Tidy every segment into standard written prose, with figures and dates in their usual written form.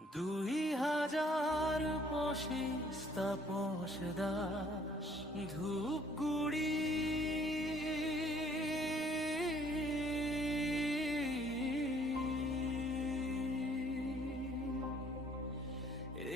2025 তাপস দাস ধূপগুড়ি।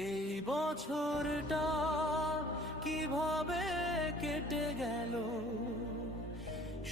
এই বছরটা কিভাবে কেটে গেল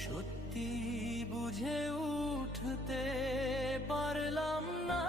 সত্যি বুঝে উঠতে পারলাম না।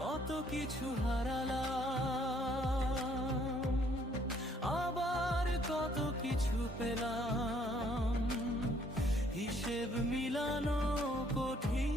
কত কিছু হারালাম, আবার কত কিছু পেলাম, হিসেব মিলানো কঠিন।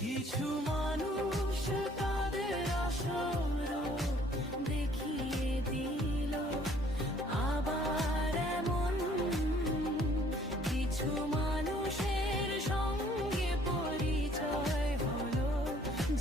কিছু মানুষ তাদের আসল দেখিয়ে দিল, আবার এমন কিছু মানুষের সঙ্গে পরিচয় হলো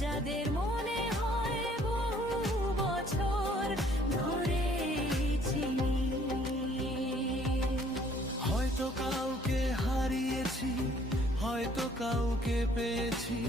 যাদের মনে হয় বহু বছর ধরে চিনি। হয়তো কাউকে হারিয়েছি, হয়তো কাউকে পেয়েছি,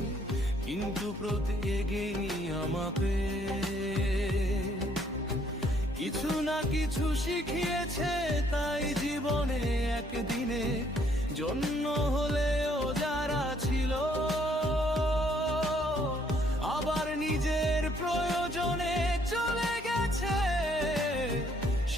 কিন্তু প্রতি এগিয়ে আমাকে কিছু না কিছু শিখিয়েছে। তাই জীবনে একদিনে জন্য হলেও যারা ছিল, আবার নিজের প্রয়োজনে চলে গেছে,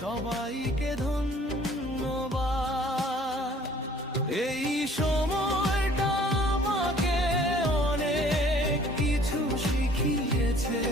সবাইকে ধন্যবাদ। এই সময়টা আমাকে অনেক কিছু শিখিয়েছে।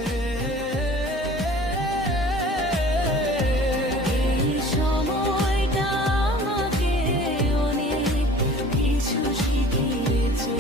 এই সময়টা আমাকে অনেক কিছু শিখিয়েছে।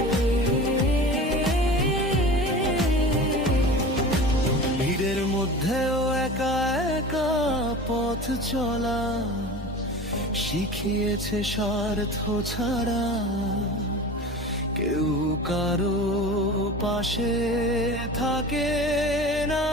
ভিড়ের মধ্যেও একা একা পথ চলা শিখিয়েছে স্বার্থ ছাড়া কেউ কারো পাশে থাকে না।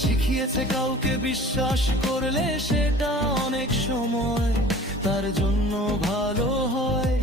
শিখিয়েছে কাউকে বিশ্বাস করলে সেটা অনেক সময় তার জন্য ভালো হয়,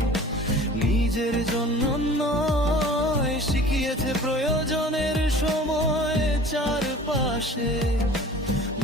নিজের জন্য নয়। শিখিয়েছে প্রয়োজনের সময় চারপাশে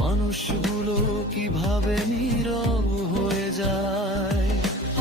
মানুষগুলো কিভাবে নীরব হয়ে যায়।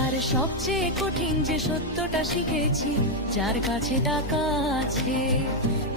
আর সবচেয়ে কঠিন যে সত্যটা শিখেছি, যার কাছে টাকা আছে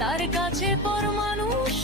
তার কাছে পর মানুষ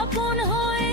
আপন হয়ে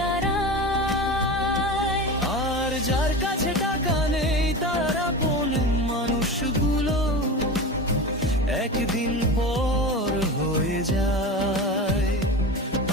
দাঁড়ায়। আর যার কাছে টাকা নেই তার আপন মানুষগুলো একদিন পর হয়ে যায়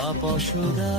আপসদা।